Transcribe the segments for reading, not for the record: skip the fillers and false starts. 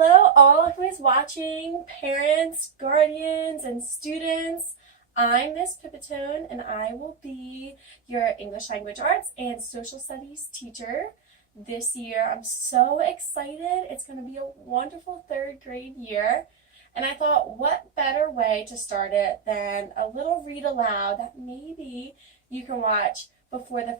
Hello, all who is watching, parents, guardians, and students. I'm Miss Pipitone, and I will be your English Language Arts and Social Studies teacher this year. I'm so excited. It's going to be a wonderful third grade year. And I thought, what better way to start it than a little read aloud that maybe you can watch before the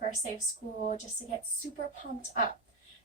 first day of school just to get super pumped up.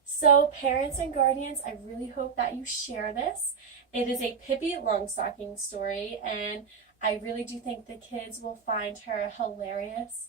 So parents and guardians, I really hope that you share this. It is a Pippi Longstocking story, and I really do think the kids will find her hilarious,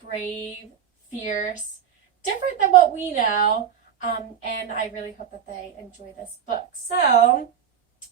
brave, fierce, different than what we know, and I really hope that they enjoy this book. So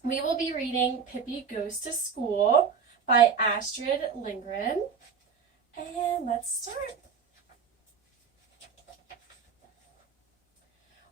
we will be reading Pippi Goes to School by Astrid Lindgren, and let's start.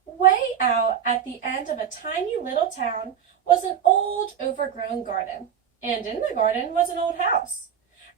Way out at the end of a tiny little town was an old, overgrown garden, and in the garden was an old house,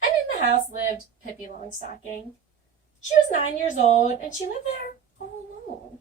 and in the house lived Pippi Longstocking. She was 9 years old, and she lived there all alone.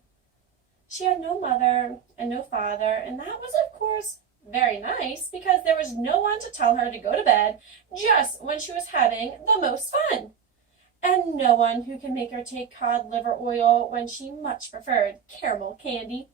She had no mother and no father, and that was, of course, very nice, because there was no one to tell her to go to bed just when she was having the most fun, and no one who could make her take cod liver oil when she much preferred caramel candy.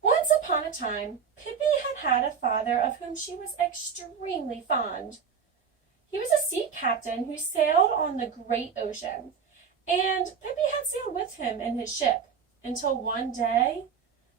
Once upon a time, Pippi had a father of whom she was extremely fond. He was a sea captain who sailed on the great ocean, and Pippi had sailed with him in his ship until one day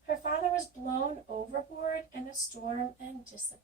her father was blown overboard in a storm and disappeared.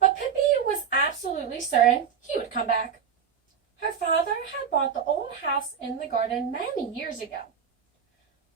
But Pippi was absolutely certain he would come back. Her father had bought the old house in the garden many years ago.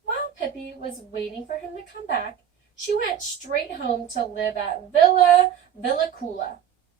While Pippi was waiting for him to come back, she went straight home to live at Villa Villicula.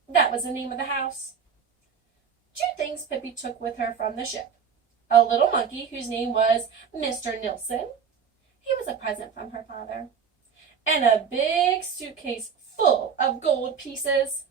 That was the name of the house. Two things Pippi took with her from the ship: a little monkey whose name was Mr. Nilsson. He was a present from her father. And a big suitcase full of gold pieces.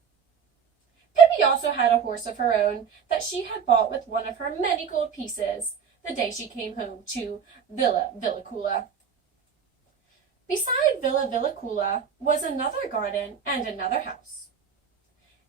Pippi also had a horse of her own that she had bought with one of her many gold pieces the day she came home to Villa Villicula. Beside Villa Villicula was another garden and another house.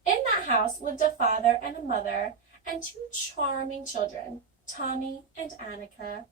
In that house lived a father and a mother and two charming children, Tommy and Annika,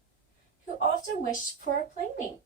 who often wished for a playmate.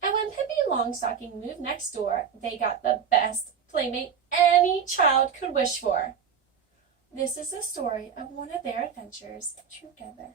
And when Pippi Longstocking moved next door, they got the best playmate any child could wish for. This is the story of one of their adventures together.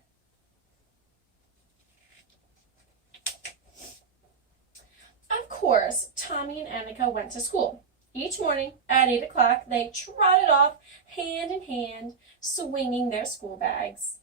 Of course, Tommy and Annika went to school. Each morning at 8 o'clock, they trotted off hand in hand, swinging their school bags.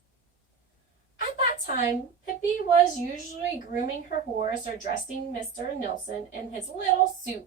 At that time, Pippi was usually grooming her horse or dressing Mr. Nilsson in his little suit,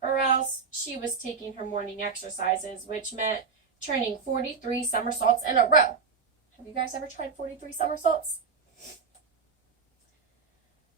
or else she was taking her morning exercises, which meant turning 43 somersaults in a row. Have you guys ever tried 43 somersaults?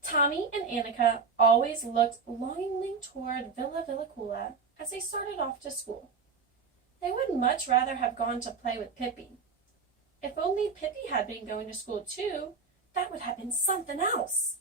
Tommy and Annika always looked longingly toward Villa Villicula as they started off to school. They would much rather have gone to play with Pippi. If only Pippi had been going to school too, that would have been something else.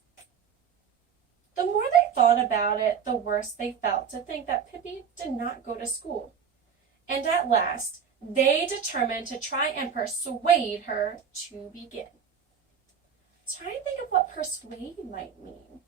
The more they thought about it, the worse they felt to think that Pippi did not go to school. And at last, they determined to try and persuade her to begin. Try to think of what persuade might mean.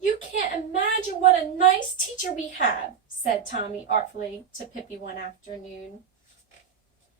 "You can't imagine what a nice teacher we have," said Tommy artfully to Pippi one afternoon.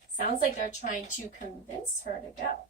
Sounds like they're trying to convince her to go.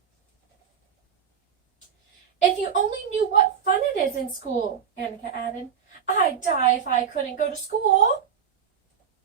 "If you only knew what fun it is in school," Annika added. "I'd die if I couldn't go to school."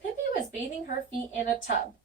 Pippi was bathing her feet in a tub.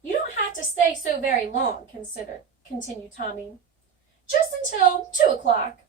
"You don't have to stay so very long," continued Tommy. "Just until 2 o'clock.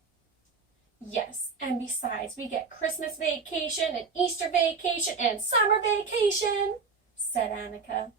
"Yes, and besides, we get Christmas vacation and Easter vacation and summer vacation," said Annika.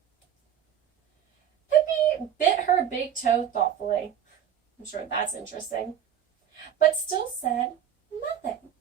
Pippi bit her big toe thoughtfully. I'm sure that's interesting. But still said nothing.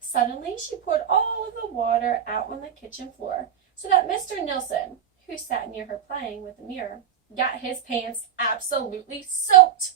Suddenly, she poured all of the water out on the kitchen floor so that Mr. Nilsson, who sat near her playing with the mirror, got his pants absolutely soaked.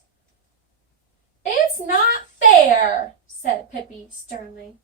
"It's not fair," said Pippi sternly,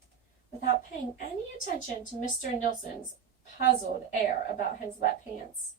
without paying any attention to Mr. Nilsson's puzzled air about his wet pants.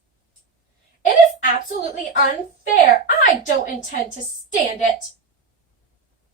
"It is absolutely unfair. I don't intend to stand it."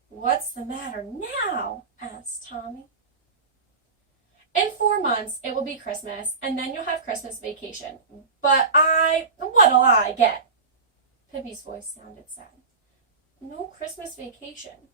"What's the matter now?" asked Tommy. "In 4 months it will be Christmas, and then you'll have Christmas vacation. But what'll I get?" Pippi's voice sounded sad. "No Christmas vacation.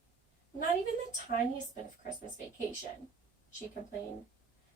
Not even the tiniest bit of Christmas vacation," she complained.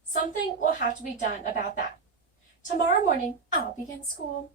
"Something will have to be done about that. Tomorrow morning I'll begin school."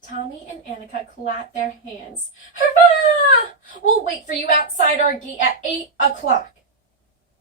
Tommy and Annika clapped their hands. "Hurrah! We'll wait for you outside our gate at 8 o'clock.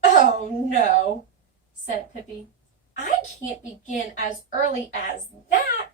"Oh, no," said Pippi. "I can't begin as early as that.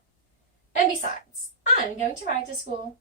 And besides, I'm going to ride to school."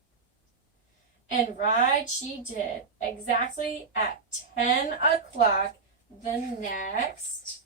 And ride she did, exactly at 10 o'clock the next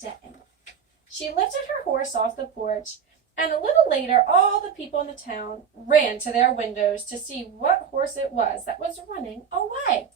day. She lifted her horse off the porch, and a little later all the people in the town ran to their windows to see what horse it was that was running away.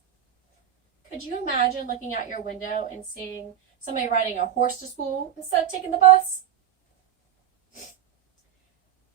Could you imagine looking out your window and seeing somebody riding a horse to school instead of taking the bus?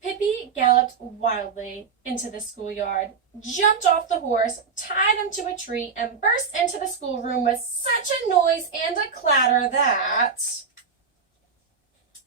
Pippi galloped wildly into the schoolyard, jumped off the horse, tied him to a tree, and burst into the schoolroom with such a noise and a clatter that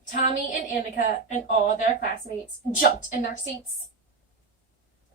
Tommy and Annika and all their classmates jumped in their seats.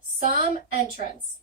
Some entrance.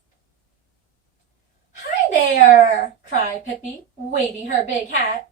"Hi there!" cried Pippi, waving her big hat.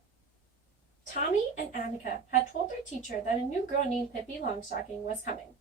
Tommy and Annika had told their teacher that a new girl named Pippi Longstocking was coming,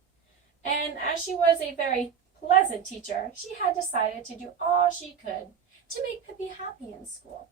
and as she was a very pleasant teacher, she had decided to do all she could to make Pippi happy in school.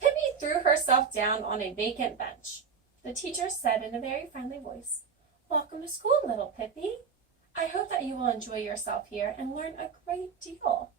Pippi threw herself down on a vacant bench. The teacher said in a very friendly voice, "Welcome to school, little Pippi. I hope that you will enjoy yourself here and learn a great deal."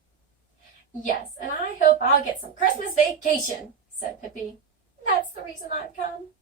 "Yes, and I hope I'll get some Christmas vacation," said Pippi. "That's the reason I've come."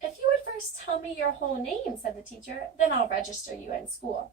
"If you would first tell me your whole name," said the teacher, "then I'll register you in school."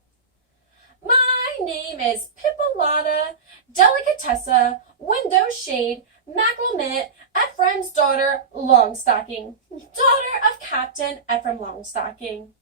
"My name is Pippolita Delicatessa Window Shade Macklemitt Ephraim's daughter Longstocking, daughter of Captain Ephraim Longstocking."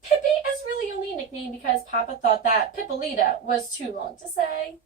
Pippi is really only a nickname because Papa thought that Pippolita was too long to say.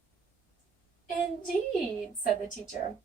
"Indeed," said the teacher.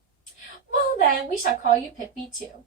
"Well, then, we shall call you Pippi, too.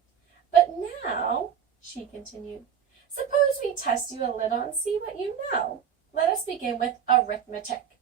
But now," she continued, "suppose we test you a little and see what you know. Let us begin with arithmetic.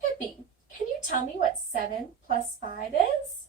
Pippi, can you tell me what 7 plus 5 is?"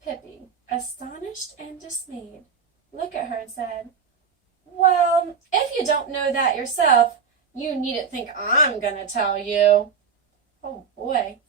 Pippi, astonished and dismayed, looked at her and said, "Well, if you don't know that yourself, you needn't think I'm going to tell you." Oh, boy.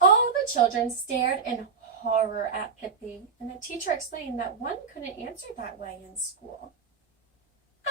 All the children stared in horror at Pippi, and the teacher explained that one couldn't answer that way in school.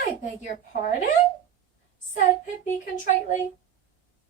"I beg your pardon?" said Pippi contritely.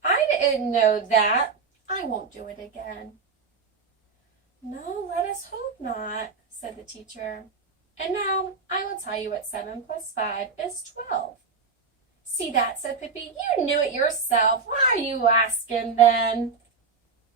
"I didn't know that. I won't do it again." "No, let us hope not," said the teacher. "And now I will tell you what 7 plus 5 is 12. "See that?" said Pippi. "You knew it yourself. Why are you asking then?"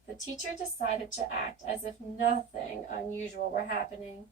The teacher decided to act as if nothing unusual were happening,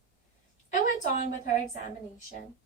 and went on with her examination.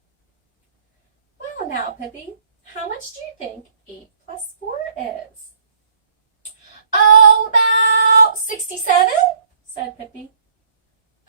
"Well now, Pippi, how much do you think 8 plus 4 is?" "Oh, about 67, said Pippi.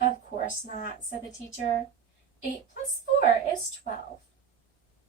"Of course not," said the teacher. 8 plus 4 is 12.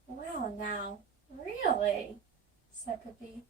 "Well now, really," said Pippi.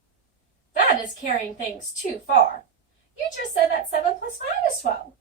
"That is carrying things too far. You just said that 7 plus 5 is 12.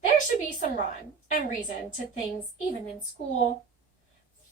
There should be some rhyme and reason to things even in school.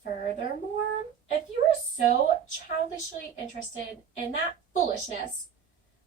Furthermore, if you are so childishly interested in that foolishness,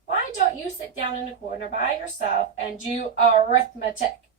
why don't you sit down in a corner by yourself and do arithmetic,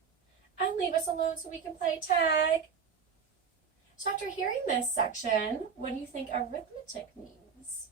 and leave us alone so we can play tag?" So after hearing this section, what do you think arithmetic means?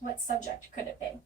What subject could it be?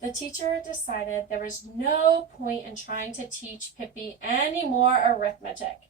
The teacher decided there was no point in trying to teach Pippi any more arithmetic.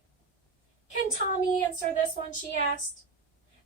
"Can Tommy answer this one?" she asked.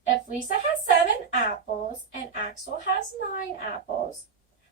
"If Lisa has 7 apples and Axel has 9 apples,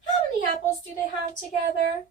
how many apples do they have together?"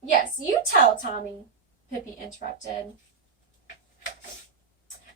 "Yes, you tell Tommy," Pippi interrupted.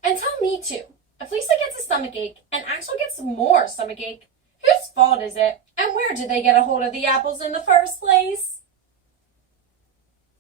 "And tell me too. If Lisa gets a stomachache and Axel gets more stomachache, whose fault is it? And where did they get a hold of the apples in the first place?"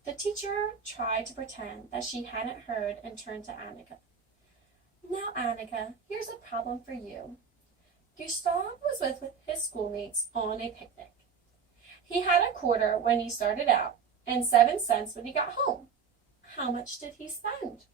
The teacher tried to pretend that she hadn't heard and turned to Annika. "Now, Annika, here's a problem for you. Gustav was with his schoolmates on a picnic. He had a quarter when he started out and 7 cents when he got home. How much did he spend?"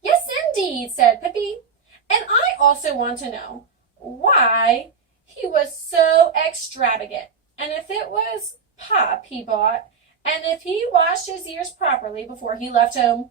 "Yes, indeed," said Pippi. "And I also want to know why he was so extravagant, and if it was pop he bought, and if he washed his ears properly before he left home."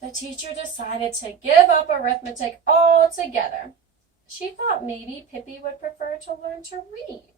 The teacher decided to give up arithmetic altogether. She thought maybe Pippi would prefer to learn to read.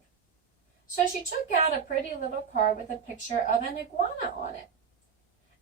So she took out a pretty little card with a picture of an iguana on it.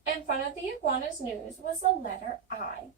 In front of the iguana's nose was the letter I.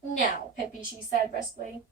"Now, Pippi," she said briskly,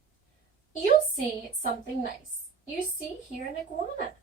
"you'll see something nice. You see here an iguana,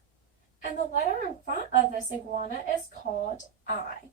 and the letter in front of this iguana is called I."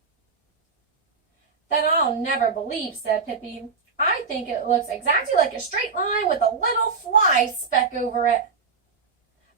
"That I'll never believe," said Pippi. "I think it looks exactly like a straight line with a little fly speck over it.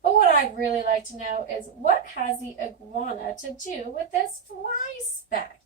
But what I'd really like to know is what has the iguana to do with this fly speck?"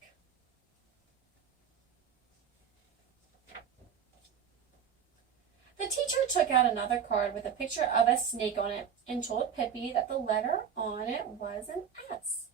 The teacher took out another card with a picture of a snake on it and told Pippi that the letter on it was an S.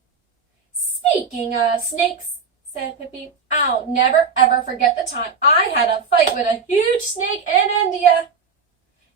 "Speaking of snakes," said Pippi, "I'll never ever forget the time I had a fight with a huge snake in India.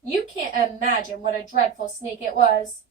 You can't imagine what a dreadful snake it was.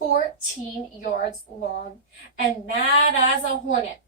14 yards long and mad as a hornet.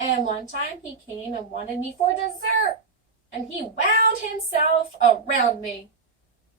And one time he came and wanted me for dessert, and he wound himself around me.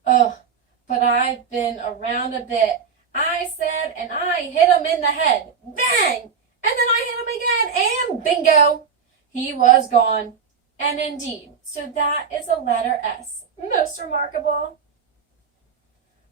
Ugh, but I've been around a bit," I said, "and I hit him in the head. Bang! And then I hit him again, and bingo! He was gone." And indeed, so that is the letter S. Most remarkable.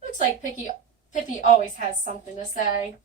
Looks like Pippi always has something to say.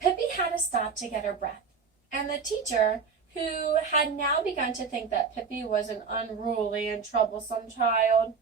Pippi had to stop to get her breath, and the teacher, who had now begun to think that Pippi was an unruly and troublesome child,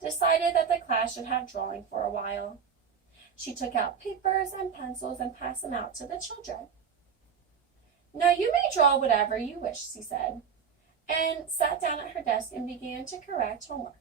decided that the class should have drawing for a while. She took out papers and pencils and passed them out to the children. "Now you may draw whatever you wish," she said, and sat down at her desk and began to correct homework.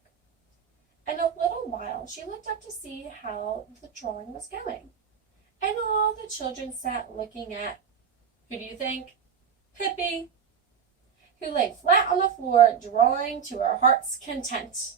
In a little while she looked up to see how the drawing was going, and all the children sat looking at, who do you think? Pippi, who lay flat on the floor, drawing to her heart's content.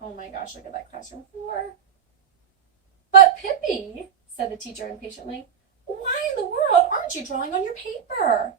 Oh my gosh, look at that classroom floor. "But Pippi," said the teacher impatiently, "why in the world aren't you drawing on your paper?"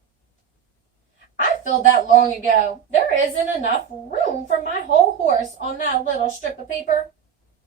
"I filled that long ago. There isn't enough room for my whole horse on that little strip of paper,"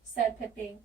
said Pippi.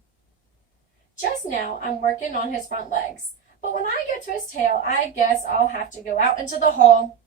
"Just now I'm working on his front legs, but when I get to his tail, I guess I'll have to go out into the hall."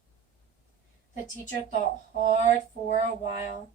The teacher thought hard for a while.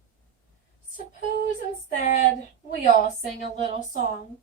"Suppose instead we all sing a little song,"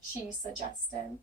she suggested.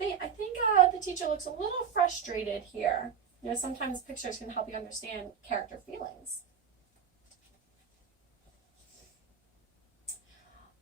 I think the teacher looks a little frustrated here. You know, sometimes pictures can help you understand character feelings.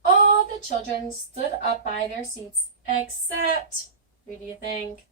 All the children stood up by their seats, except, who do you think?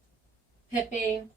Pippi.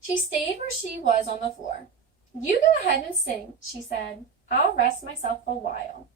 She stayed where she was on the floor. "You go ahead and sing," she said. "I'll rest myself a while.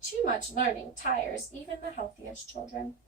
Too much learning tires even the healthiest children."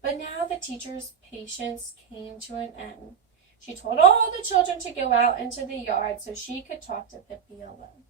But now the teacher's patience came to an end. She told all the children to go out into the yard so she could talk to Pippi alone.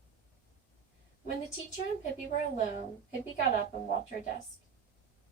When the teacher and Pippi were alone, Pippi got up and walked to her desk.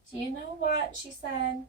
"Do you know what?" she said.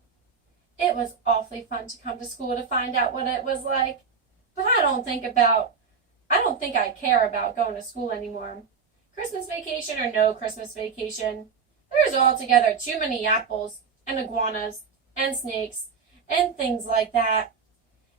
"It was awfully fun to come to school to find out what it was like, but I don't think I care about going to school anymore. Christmas vacation or no Christmas vacation, there's altogether too many apples and iguanas and snakes and things like that.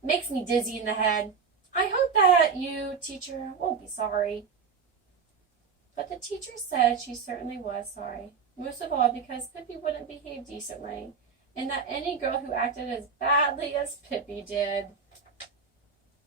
It makes me dizzy in the head. I hope that you, teacher, won't be sorry. But the teacher said she certainly was sorry, most of all because Pippi wouldn't behave decently, and that any girl who acted as badly as Pippi did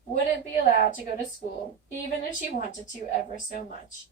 wouldn't be allowed to go to school, even if she wanted to ever so much.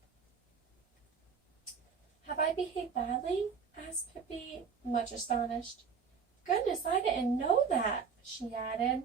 Have I behaved badly? Asked Pippi, much astonished. Goodness, I didn't know that, she added.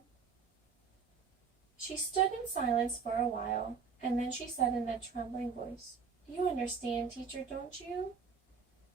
She stood in silence for a while, and then she said in a trembling voice, You understand, teacher, don't you?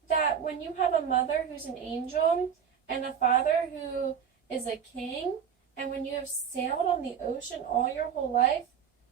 That when you have a mother who's an angel and a father who is a king, and when you have sailed on the ocean all your whole life,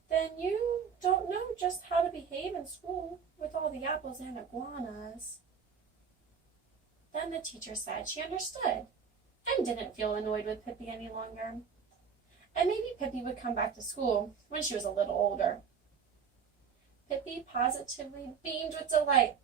then you don't know just how to behave in school with all the apples and iguanas. Then the teacher said she understood and didn't feel annoyed with Pippi any longer. And maybe Pippi would come back to school when she was a little older. Pippi positively beamed with delight.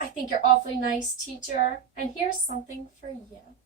I think you're awfully nice, teacher, and here's something for you.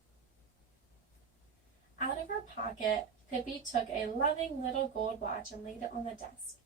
Out of her pocket, Pippi took a loving little gold watch and laid it on the desk.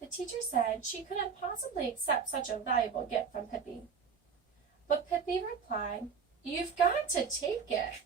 The teacher said she couldn't possibly accept such a valuable gift from Pippi. But Pippi replied, You've got to take it.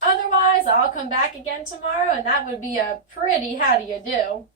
Otherwise, I'll come back again tomorrow, and that would be a pretty how do you do.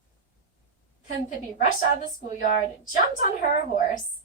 Then Pippi rushed out of the schoolyard and jumped on her horse.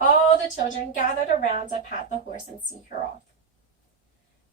All the children gathered around to pat the horse and see her off.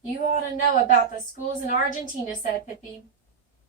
You ought to know about the schools in Argentina, said Pippi.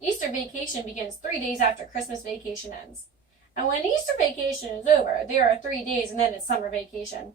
Easter vacation begins 3 days after Christmas vacation ends. And when Easter vacation is over, there are 3 days and then it's summer vacation.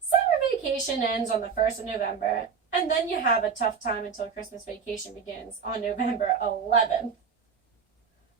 Summer vacation ends on the 1st of November, and then you have a tough time until Christmas vacation begins on November 11th.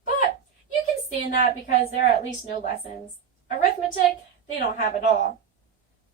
But you can stand that because there are at least no lessons. Arithmetic, they don't have it all.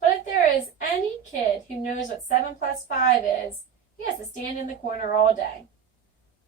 But if there is any kid who knows what 7 plus 5 is, he has to stand in the corner all day.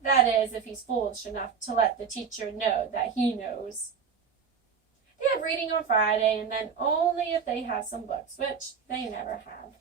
That is, if he's foolish enough to let the teacher know that he knows. They have reading on Friday, and then only if they have some books, which they never have.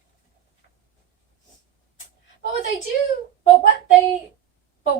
But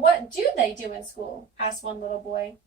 what do they do in school? Asked one little boy.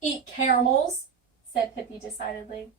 Eat caramels, said Pippi decidedly.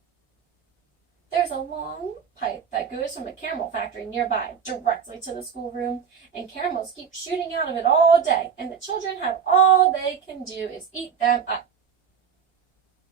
There's a long pipe that goes from a caramel factory nearby directly to the schoolroom, and caramels keep shooting out of it all day, and the children have all they can do is eat them up.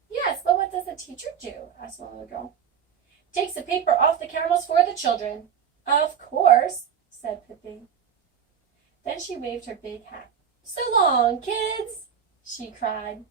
Yes, but what does the teacher do? Asked one little girl. Takes the paper off the caramels for the children. Of course, said Pippi. Then she waved her big hat. So long, kids, she cried.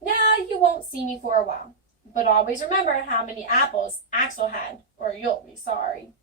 Now you won't see me for a while. But always remember how many apples Axel had, or you'll be sorry.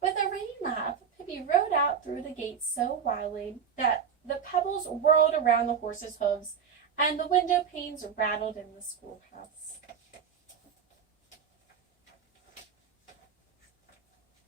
With a ready laugh, Pippi rode out through the gate so wildly that the pebbles whirled around the horse's hooves, and the window panes rattled in the schoolhouse.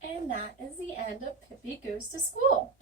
And that is the end of Pippi Goes to School.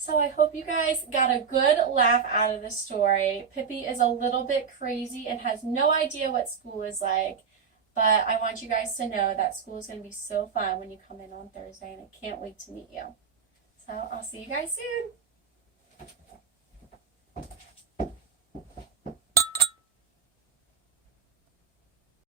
So I hope you guys got a good laugh out of this story. Pippi is a little bit crazy and has no idea what school is like. But I want you guys to know that school is going to be so fun when you come in on Thursday, and I can't wait to meet you. So I'll see you guys soon.